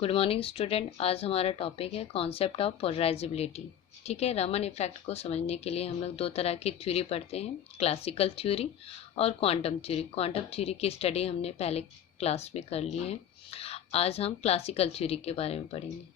Good morning student. आज हमारा topic है कॉन्सेप्ट ऑफ पोलराइजेबिलिटी। ठीक है, रमन इफेक्ट को समझने के लिए हम लोग दो तरह की थ्योरी पढ़ते हैं, क्लासिकल थ्योरी और क्वांटम थ्योरी। क्वांटम थ्योरी की स्टडी हमने पहले क्लास में कर ली है। आज हम क्लासिकल थ्योरी के बारे में पढ़ेंगे।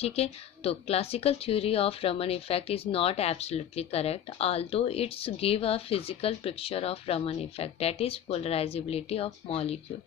ठीक है, तो classical theory of Raman effect is not absolutely correct, although it's give a physical picture of Raman effect, that is polarizability of molecule.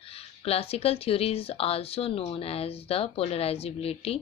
Classical theory is also known as the polarizability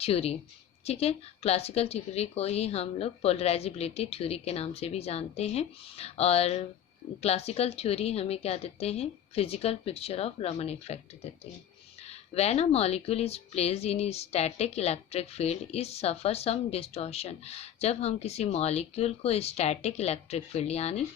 theory. ठीक है, classical theory को ही हम लोग polarisability theory के नाम से भी जानते हैं। और क्लासिकल थ्योरी हमें क्या देते हैं, physical picture of Raman effect देते हैं. When a molecule is placed in a static electric field, it suffers some distortion. जब हम किसी मॉलिक्यूल को स्टैटिक इलेक्ट्रिक फील्ड यानी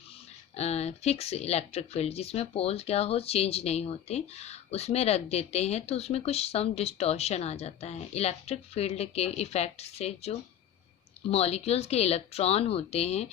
फिक्स इलेक्ट्रिक फील्ड जिसमें पोल क्या हो चेंज नहीं होते उसमें रख देते हैं तो उसमें कुछ सम डिस्टॉर्शन आ जाता है. इलेक्ट्रिक फील्ड के इफेक्ट से जो मॉलिक्यूल्स के इलेक्ट्रॉन होते हैं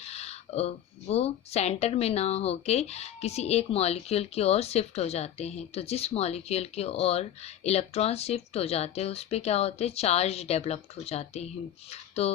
वो सेंटर में ना होके किसी एक मॉलिक्यूल की ओर शिफ्ट हो जाते हैं. तो जिस मॉलिक्यूल की ओर इलेक्ट्रॉन शिफ्ट हो जाते हैं उस पर क्या होते हैं, चार्ज डेवलप्ड हो जाते हैं. तो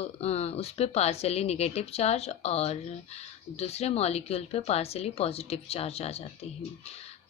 उस पर पार्सली निगेटिव चार्ज और दूसरे मॉलिक्यूल पे पार्सली पॉजिटिव चार्ज आ जाते हैं.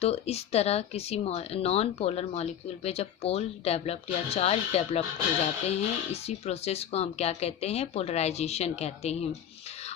तो इस तरह किसी नॉन पोलर मॉलिक्यूल पे जब पोल डेवलप्ड या चार्ज डेवलप्ड हो जाते हैं, इसी प्रोसेस को हम क्या कहते हैं, पोलराइजेशन कहते हैं.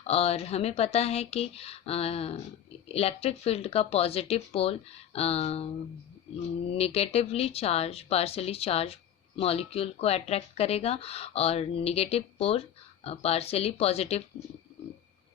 और हमें पता है कि इलेक्ट्रिक फील्ड का positive pole negatively charge partially charge molecule को अट्रैक्ट करेगा और negative pole partially positive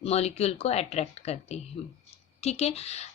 molecule को अट्रैक्ट करते हैं. ठीक है,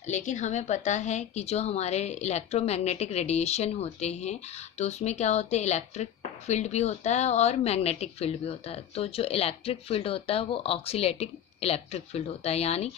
लेकिन हमें पता है कि जो हमारे इलेक्ट्रोमैग्नेटिक रेडिएशन होते हैं तो उसमें क्या होते हैं, इलेक्ट्रिक फील्ड भी होता है और मैग्नेटिक फील्ड भी होता है. तो जो इलेक्ट्रिक फील्ड होता है वो ऑक्सीलेटिक इलेक्ट्रिक फील्ड होता है, यानी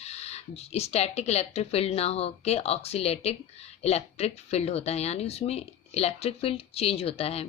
स्टैटिक इलेक्ट्रिक फील्ड ना हो के ऑक्सीलेटिक इलेक्ट्रिक फील्ड होता है, यानी उसमें इलेक्ट्रिक फील्ड चेंज होता है.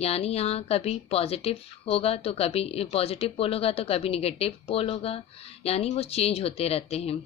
यानी यहाँ कभी पॉजिटिव होगा तो कभी पॉजिटिव पोल होगा तो कभी निगेटिव पोल होगा, यानी वो चेंज होते रहते हैं,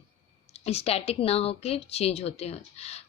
स्टैटिक ना होके चेंज होते हैं.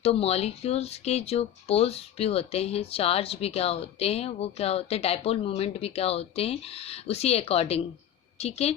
तो मॉलिक्यूल्स के जो पोल्स भी होते हैं, चार्ज भी क्या होते हैं, वो क्या होते हैं, डाइपोल मोमेंट भी क्या होते हैं उसी अकॉर्डिंग. ठीक है,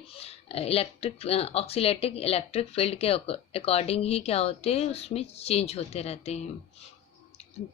इलेक्ट्रिक ऑक्सीलेटिक इलेक्ट्रिक फील्ड के अकॉर्डिंग ही क्या होते हैं, उसमें चेंज होते रहते हैं.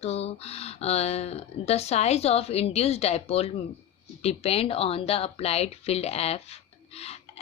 तो the size of induced dipole depend on the applied field F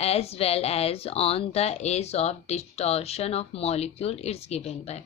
as well as on the age of distortion of molecule it's given by.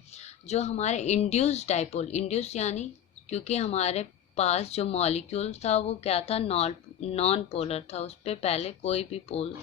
जो हमारे इंड्यूस डाइपोल, इंड्यूस यानी क्योंकि हमारे पास जो मॉलिक्यूल था वो क्या था, नॉन पोलर था, उस पर पहले कोई भी पोल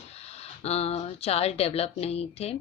चार्ज डेवलप नहीं थे,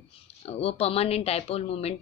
वो permanent dipole moment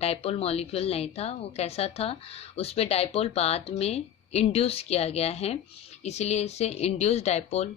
dipole molecule नहीं था. वो कैसा था, उस पर डाइपोल बाद में इंड्यूस किया गया है, इसलिए इसे इंड्यूस डाइपोल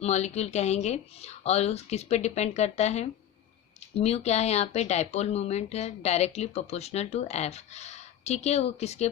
मॉलिक्यूल कहेंगे. और उस किस पे डिपेंड करता है, म्यू क्या है यहाँ पे, डाइपोल मोमेंट है, डायरेक्टली प्रोपोर्शनल टू एफ. ठीक है, वो किसके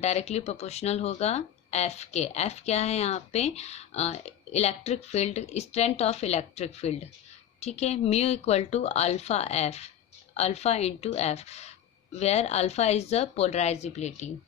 डायरेक्टली प्रोपोर्शनल होगा, एफ के. एफ क्या है यहाँ पे, electric field, strength of electric field. ठीक है, mu equal to alpha F, alpha into F, where alpha is the polarizability.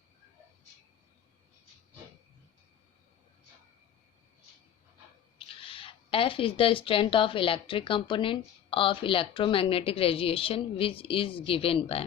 F is the strength of electric component of electromagnetic radiation which is given by.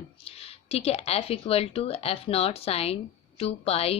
ठीक है, F equal to F naught sin 2 pi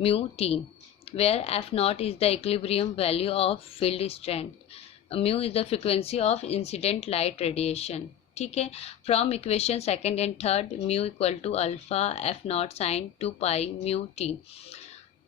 mu t, where F naught is the equilibrium value of field strength, mu is the frequency of incident light radiation. ठीक है, from equation second and third, mu equal to alpha F naught sin 2 pi mu t.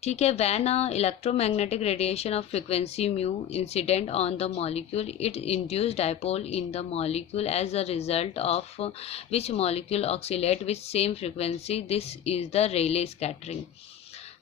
ठीक है, when electromagnetic radiation of frequency mu incident on the molecule, it induced dipole in the molecule as a result of which molecule oscillate with same frequency. This is the Rayleigh scattering.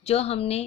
जो हमने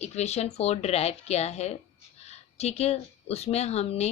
equation 4 derive किया है, ठीक है, उसमें हमने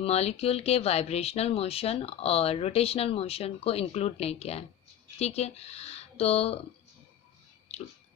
molecule के vibrational motion और रोटेशनल मोशन को इंक्लूड नहीं किया है. ठीक है,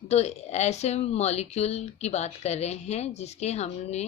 तो ऐसे मॉलिक्यूल की बात कर रहे हैं जिसके हमने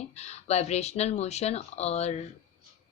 वाइब्रेशनल मोशन और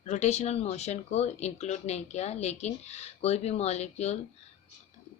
रोटेशनल मोशन को इंक्लूड नहीं किया, लेकिन कोई भी मॉलिक्यूल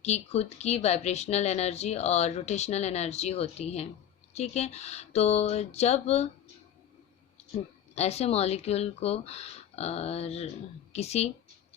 की खुद की वाइब्रेशनल एनर्जी और रोटेशनल एनर्जी होती है। ठीक है, तो जब ऐसे मॉलिक्यूल को किसी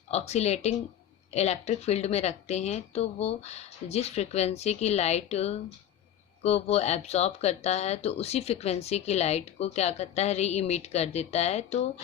ऑक्सीलेटिंग इलेक्ट्रिक फील्ड में रखते हैं तो वो जिस फ्रिक्वेंसी की लाइट को वो एब्जॉर्ब करता है तो उसी फ्रिक्वेंसी की लाइट को क्या करता है, री इमिट कर देता है। तो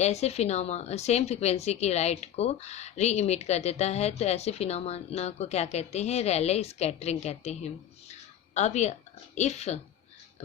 ऐसे फिनोमेना, सेम फ्रिक्वेंसी की लाइट को री इमिट कर देता है, तो ऐसे फिनोमेना को क्या कहते हैं, रेले स्कैटरिंग कहते हैं। अब if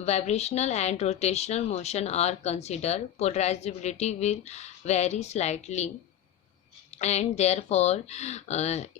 vibrational and rotational motion are considered, polarizability will vary slightly, and therefore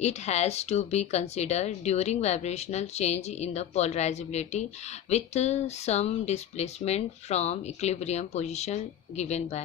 it has to be considered during vibrational change in the polarizability with some displacement from equilibrium position given by।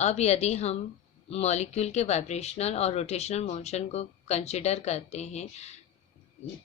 अब यदि हम molecule के vibrational और rotational motion को consider करते हैं,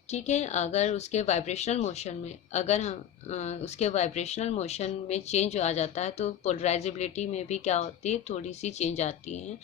ठीक है, अगर उसके वाइब्रेशनल मोशन में, अगर हम उसके वाइब्रेशनल मोशन में चेंज आ जाता है तो पोलराइजेबिलिटी में भी क्या होती है, थोड़ी सी चेंज आती है।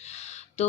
तो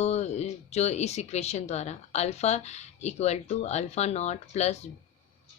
जो इस इक्वेशन द्वारा alpha equal to alpha not plus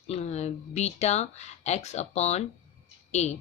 beta x upon a.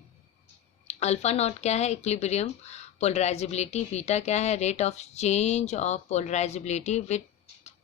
Alpha not क्या है, इक्विलिब्रियम पोलराइजेबिलिटी, बीटा क्या है, rate of change of polarizability with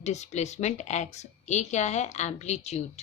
displacement x, a क्या है, amplitude.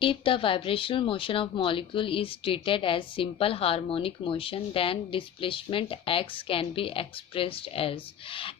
If the vibrational motion of molecule is treated as simple harmonic motion, then displacement x can be expressed as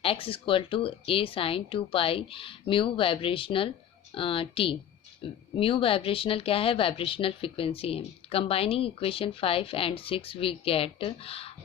x equal to a sin 2 pi mu vibrational t। Mu vibrational क्या है, vibrational frequency है। Combining equation 5 and 6 we get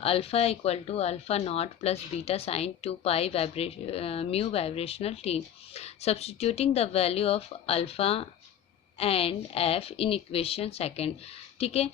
alpha equal to alpha naught plus beta sine 2 pi mu vibrational t. Substituting the value of alpha and F in equation second. ठीक है,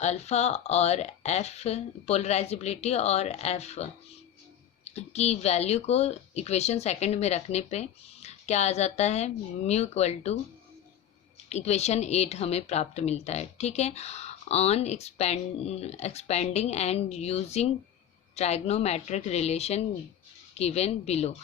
alpha और F, polarizability और F की value को equation second में रखने पे क्या आ जाता है, म्यू इक्वल टू इक्वेशन 8 हमें प्राप्त मिलता है। ठीक है, on expanding and using trigonometric relation given below,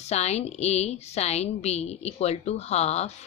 sine A sine B equal to half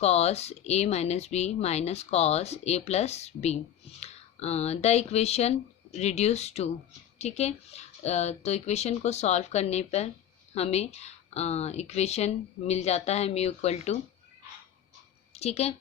cos A minus B minus cos A plus B, the equation reduce to. ठीक है, तो equation को सॉल्व करने पर हमें इक्वेशन मिल जाता है mu equal to, ठीक है,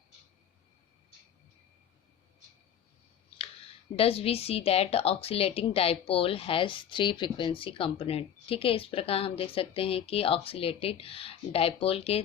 does we see that oscillating dipole has 3 frequency component. ठीक है, इस प्रकार हम देख सकते हैं कि ऑक्सीलेटेड डाइपोल के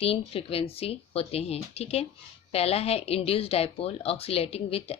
3 फ्रिक्वेंसी होते हैं। ठीक है, पहला है induced dipole oscillating with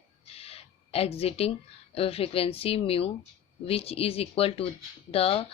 exiting frequency mu which is equal to the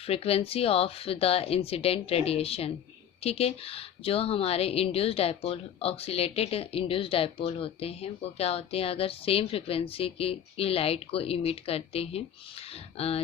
frequency of the incident radiation। ठीक है, जो हमारे इंड्यूस्ड डाइपोल, ऑक्सीलेटेड इंड्यूस्ड डाइपोल होते हैं वो क्या होते हैं, अगर सेम फ्रिक्वेंसी की लाइट को इमिट करते हैं,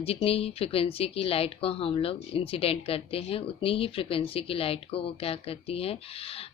जितनी ही फ्रिक्वेंसी की लाइट को हम लोग इंसिडेंट करते हैं उतनी ही फ्रिक्वेंसी की लाइट को वो क्या करती है,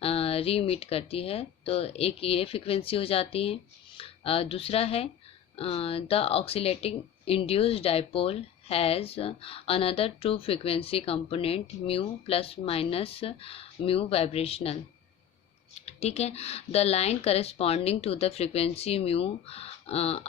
री इमिट करती है। तो एक ये फ्रिक्वेंसी हो जाती है। दूसरा है the oscillating induced dipole has another 2 frequency component mu plus minus mu vibrational। ठीक है, the line corresponding to the frequency mu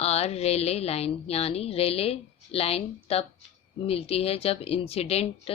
are relay line, यानी रेले लाइन तब मिलती है जब इंसिडेंट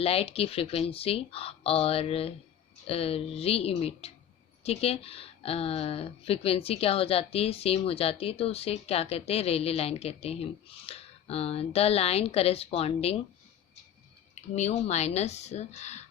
लाइट की फ्रिक्वेंसी और री इमिट, ठीक है, फ्रिक्वेंसी क्या हो जाती है, सेम हो जाती है, तो उसे क्या कहते हैं, रेले लाइन कहते हैं। The line corresponding mu minus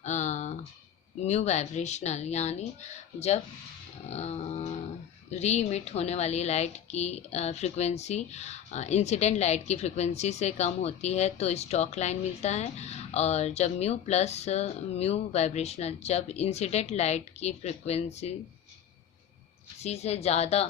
mu vibrational, यानी जब री इमिट होने वाली लाइट की फ्रिक्वेंसी इंसिडेंट लाइट की फ्रिक्वेंसी से कम होती है तो स्टॉक लाइन मिलता है, और जब म्यू प्लस म्यू वाइब्रेशनल, जब इंसिडेंट लाइट की फ्रिक्वेंसी से ज़्यादा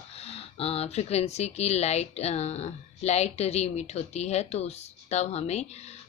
फ्रिक्वेंसी की लाइट री इमिट होती है तो तब हमें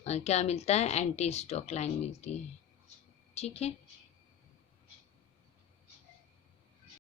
क्या मिलता है, एंटी स्टॉक लाइन मिलती है। ठीक है।